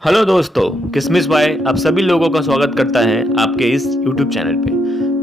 Hello दोस्तों, किसमिस भाई आप सभी लोगों का स्वागत करता है आपके इस YouTube चैनल पे।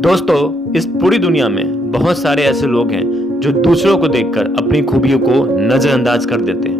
दोस्तों, इस पूरी दुनिया में बहुत सारे ऐसे लोग हैं जो दूसरों को देखकर अपनी खूबियों को नज़रअंदाज कर देते हैं।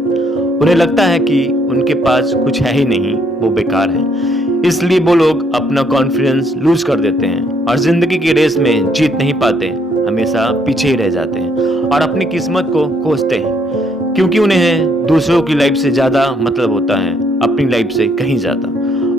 उन्हें लगता है कि उनके पास कुछ है ही नहीं, वो बेकार है। इसलिए वो लोग अपना कॉन्फिडेंस लूज कर देते हैं और जिंदगी की रेस में जीत नहीं पाते, हमेशा पीछे ही रह जाते हैं और अपनी किस्मत को कोसते हैं, क्योंकि उन्हें दूसरों की लाइफ से ज़्यादा मतलब होता है अपनी लाइफ से कहीं ज़्यादा।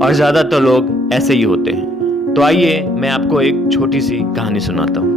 और ज़्यादातर लोग ऐसे ही होते हैं। तो आइए मैं आपको एक छोटी सी कहानी सुनाता हूँ।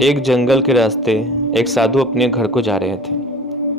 एक जंगल के रास्ते एक साधु अपने घर को जा रहे थे।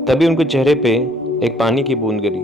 तभी उनके चेहरे पे एक पानी की बूंद गिरी।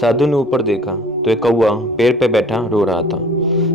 साधु ने ऊपर देखा तो एक कौवा पेड़ पे बैठा रो रहा था।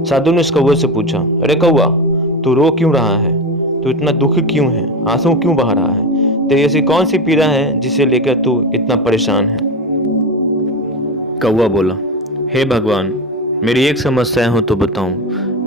साधु ने उस कौवे से पूछा, अरे कौवा, तू रो क्यों रहा है? तू इतना दुख क्यों है? आंसू क्यों बहा रहा है? तेरी ऐसी कौन सी पीड़ा है जिसे लेकर तू इतना परेशान है? कौवा बोला, हे भगवान, मेरी एक समस्या हो तो बताऊं।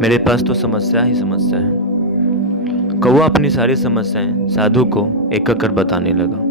मेरे पास तो समस्या ही समस्या है। कौवा अपनी सारी समस्याएं साधु को एक कर बताने लगा।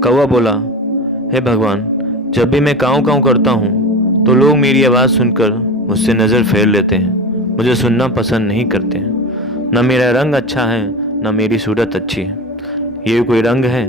कौवा बोला, हे भगवान, जब भी मैं काऊ काऊ करता हूँ तो लोग मेरी आवाज़ सुनकर मुझसे नज़र फेर लेते हैं, मुझे सुनना पसंद नहीं करते हैं। न मेरा रंग अच्छा है, न मेरी सूरत अच्छी है। ये कोई रंग है,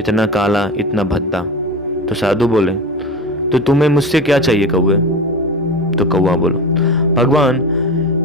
इतना काला, इतना भद्दा? तो साधु बोले, तो तुम्हें मुझसे क्या चाहिए कौवे? तो कौवा बोला, भगवान,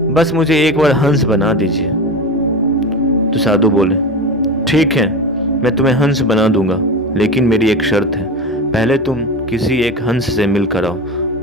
बस मुझे एक बार हंस बना दीजिए। तो साधु बोले, ठीक है, मैं तुम्हें हंस बना दूंगा, लेकिन मेरी एक शर्त है। पहले तुम किसी एक हंस से मिलकर आओ,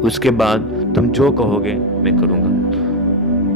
उसके बाद तुम जो कहोगे मैं करूंगा।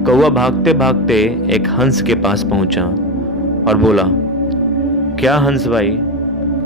कौवा भागते भागते एक हंस के पास पहुंचा और बोला, क्या हंस भाई,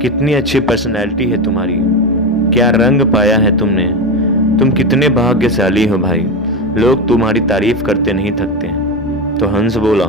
कितनी अच्छी पर्सनैलिटी है तुम्हारी, क्या रंग पाया है तुमने, तुम कितने भाग्यशाली हो भाई, लोग तुम्हारी तारीफ करते नहीं थकते। तो हंस बोला,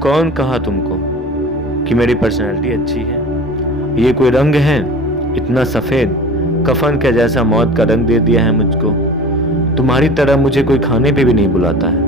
कौन कहा तुमको कि मेरी पर्सनैलिटी अच्छी है? ये कोई रंग है, इतना सफ़ेद, कफन के जैसा मौत का रंग दे दिया है मुझको। तुम्हारी तरह मुझे कोई खाने पे भी नहीं बुलाता है,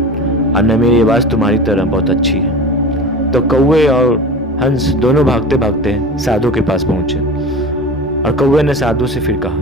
और न मेरी आवाज़ तुम्हारी तरह बहुत अच्छी है। तो कौवे और हंस दोनों भागते भागते साधु के पास पहुंचे और कौवे ने साधु से फिर कहा,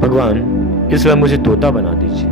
भगवान, इस बार मुझे तोता बना दीजिए।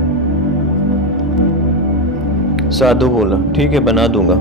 साधु बोला, ठीक है, बना दूंगा,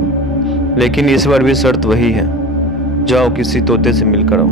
लेकिन इस बार भी शर्त वही है, जाओ किसी तोते से मिलकर आओ।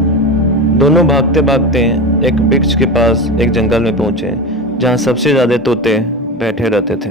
दोनों भागते भागते एक वृक्ष के पास एक जंगल में पहुंचे, जहां सबसे ज्यादा तोते बैठे रहते थे।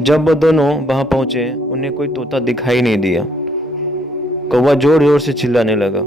जब वो दोनों वहां पहुंचे, उन्हें कोई तोता दिखाई नहीं दिया। कौवा जोर जोर से चिल्लाने लगा,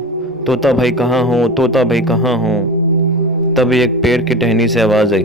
तोता भाई कहाँ हो, तोता भाई कहाँ हो? तभी एक पेड़ की टहनी से आवाज आई,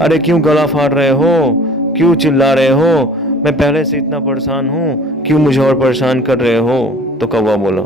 अरे क्यों गला फाड़ रहे हो, क्यों चिल्ला रहे हो? मैं पहले से इतना परेशान हूँ, क्यों मुझे और परेशान कर रहे हो? तो कौवा बोला,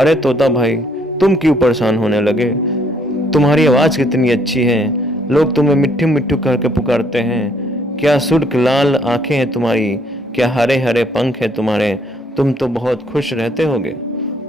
अरे तोता भाई, तुम क्यों परेशान होने लगे? तुम्हारी आवाज़ कितनी अच्छी है, लोग तुम्हें मिट्ठू मिट्ठू करके पुकारते हैं। क्या सुर्ख लाल आंखें हैं तुम्हारी, क्या हरे हरे पंख हैं तुम्हारे, तुम तो बहुत खुश रहते होगे।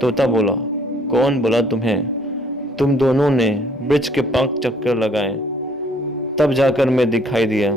तोता बोला, कौन बोला तुम्हें? तुम दोनों ने वृक्ष के पंख चक्कर लगाए, तब जाकर मैं दिखाई दिया।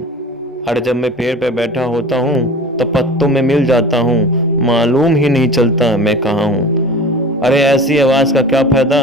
अरे जब मैं पेड़ पे बैठा होता हूँ तो पत्तों में मिल जाता हूँ, मालूम ही नहीं चलता मैं कहाँ हूँ। अरे ऐसी आवाज़ का क्या फ़ायदा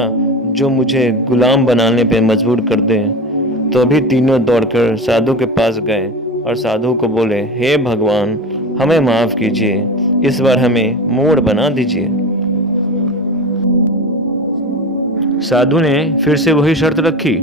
जो मुझे गुलाम बनाने पे मजबूर कर दे। तो अभी तीनों दौड़कर साधु के पास गए और साधु को बोले, हे भगवान, हमें माफ़ कीजिए, इस बार हमें मोर बना दीजिए। साधु ने फिर से वही शर्त रखी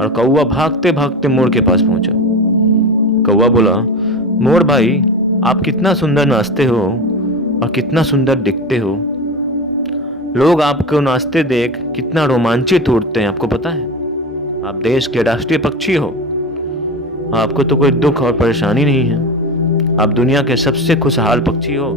और कौवा भागते भागते मोर के पास पहुंचा। कौवा बोला, मोर भाई, आप कितना सुंदर नाचते हो और कितना सुंदर दिखते हो। लोग आपको नाचते देख कितना रोमांचित उठते हैं, आपको पता है? आप देश के राष्ट्रीय पक्षी हो, आपको तो कोई दुख और परेशानी नहीं है, आप दुनिया के सबसे खुशहाल पक्षी हो।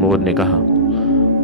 मोर ने कहा,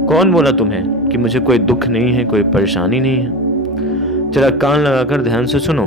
कौन बोला तुम्हें कि मुझे कोई दुख नहीं है, कोई परेशानी नहीं है? जरा कान लगाकर ध्यान से सुनो।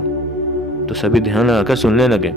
तो सभी ध्यान लगाकर सुनने लगे।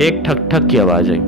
एक ठक ठक की आवाज आई।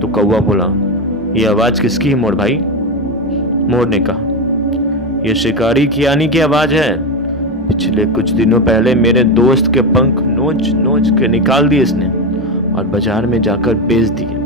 तो कौवा बोला, यह आवाज किसकी है मोर भाई? मोर ने कहा, यह शिकारी की आने की आवाज है। पिछले कुछ दिनों पहले मेरे दोस्त के पंख नोच नोच के निकाल दिए इसने और बाजार में जाकर बेच दिए।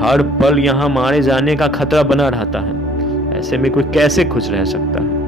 हर पल यहाँ मारे जाने का खतरा बना रहता है। ऐसे में कोई कैसे खुश रह सकता है।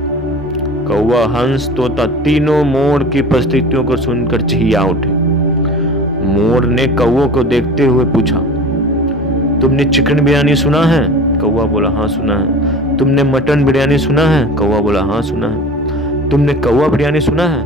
कौवा, हंस, तोता तीनों मोर की परिस्थितियों को सुनकर चिल्ला उठे। मोर ने कौवे को देखते हुए पूछा, तुमने चिकन बिरयानी सुना है? कौवा बोला, हाँ सुना है। तुमने मटन बिरयानी सुना है? कौवा बोला, हाँ सुना है। तुमने कौवा बिरयानी सुना है?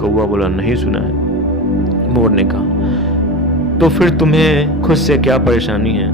कौवा बोला, नहीं सुना है। मोर ने कहा, तो फिर तुम्हें खुद से क्या परेशानी है?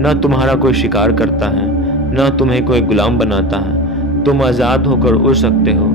ना तुम्हारा कोई शिकार करता है, ना तुम्हें कोई गुलाम बनाता है। तुम आजाद होकर उड़ सकते हो।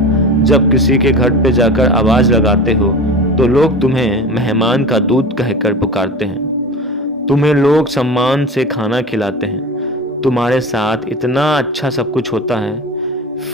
जब किसी के घर पे जाकर आवाज लगाते हो तो लोग तुम्हें मेहमान का दूध कहकर पुकारते हैं। तुम्हें लोग सम्मान से खाना खिलाते हैं। तुम्हारे साथ इतना अच्छा सब कुछ होता है,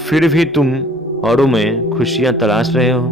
फिर भी तुम औरों में खुशियां तलाश रहे हो।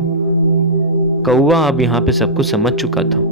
कौवा अब यहाँ पे सब कुछ समझ चुका था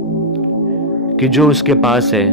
कि जो उसके पास है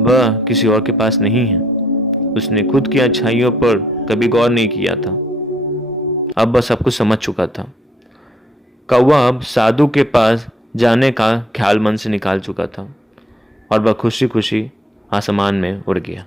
वह किसी और के पास नहीं है। उसने खुद की अच्छाइयों पर कभी गौर नहीं किया था। अब वह सब कुछ समझ चुका था। कौवा अब साधु के पास जाने का ख्याल मन से निकाल चुका था और वह खुशी खुशी आसमान में उड़ गया।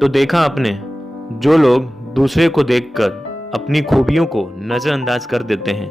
तो देखा आपने, जो लोग दूसरे को देखकर अपनी खूबियों को नजरअंदाज कर देते हैं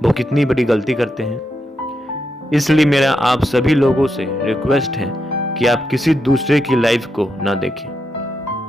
वो कितनी बड़ी गलती करते हैं। इसलिए मेरा आप सभी लोगों से रिक्वेस्ट है कि आप किसी दूसरे की लाइफ को ना देखें,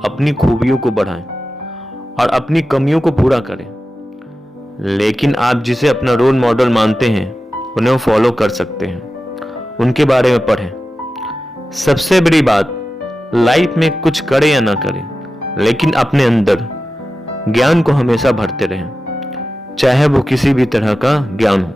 अपनी खूबियों को बढ़ाएं और अपनी कमियों को पूरा करें। लेकिन आप जिसे अपना रोल मॉडल मानते हैं उन्हें फॉलो कर सकते हैं, उनके बारे में पढ़ें। सबसे बड़ी बात, लाइफ में कुछ करें या ना करें, लेकिन अपने अंदर ज्ञान को हमेशा भरते रहें, चाहे वो किसी भी तरह का ज्ञान हो।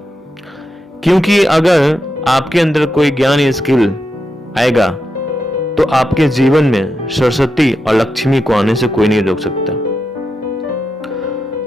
क्योंकि अगर आपके अंदर कोई ज्ञान या स्किल आएगा तो आपके जीवन में सरस्वती और लक्ष्मी को आने से कोई नहीं रोक सकता।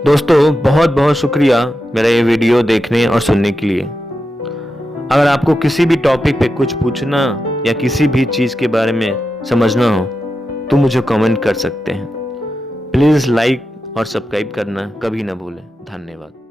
दोस्तों, बहुत बहुत शुक्रिया मेरा ये वीडियो देखने और सुनने के लिए। अगर आपको किसी भी टॉपिक पे कुछ पूछना या किसी भी चीज के बारे में समझना हो तो मुझे कमेंट कर सकते हैं। प्लीज लाइक और सब्सक्राइब करना कभी ना भूलें। धन्यवाद।